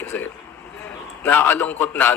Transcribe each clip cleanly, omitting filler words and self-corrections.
Kasi nakakalungkot na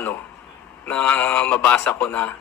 na mabasa ko na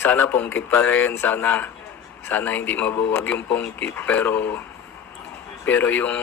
sana pungkit pa rin, sana hindi mabuwag yung pungkit, pero yung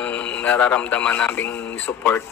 nararamdaman naming support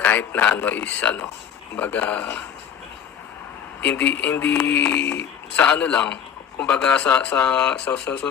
kahit na is kumbaga hindi sa lang, kumbaga sa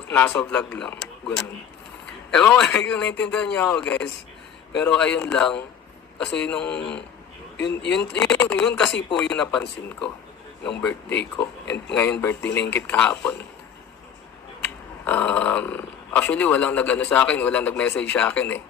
nasa vlog lang, ganun. Ewan ko kung naintindihan niyo ako, guys. Pero ayun lang, kasi yun kasi po yung napansin ko nung birthday ko. And ngayon birthday na Ingkit kahapon. Actually walang sa akin, walang nag-message sa akin eh.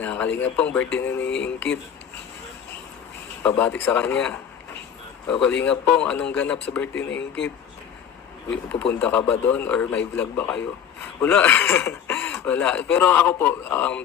Nakalinga pong birthday na ni Ingkit. Pabati sa kanya. Kalinga pong, anong ganap sa birthday ni Ingkit? Pupunta ka ba doon or may vlog ba kayo? Wala. Wala. Pero ako po,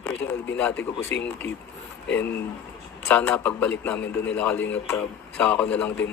personal, binati ko po si Ingkit. And sana pagbalik namin doon nila Kalingap Rob, saka ko na lang din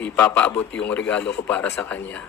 ipapaabot yung regalo ko para sa kanya.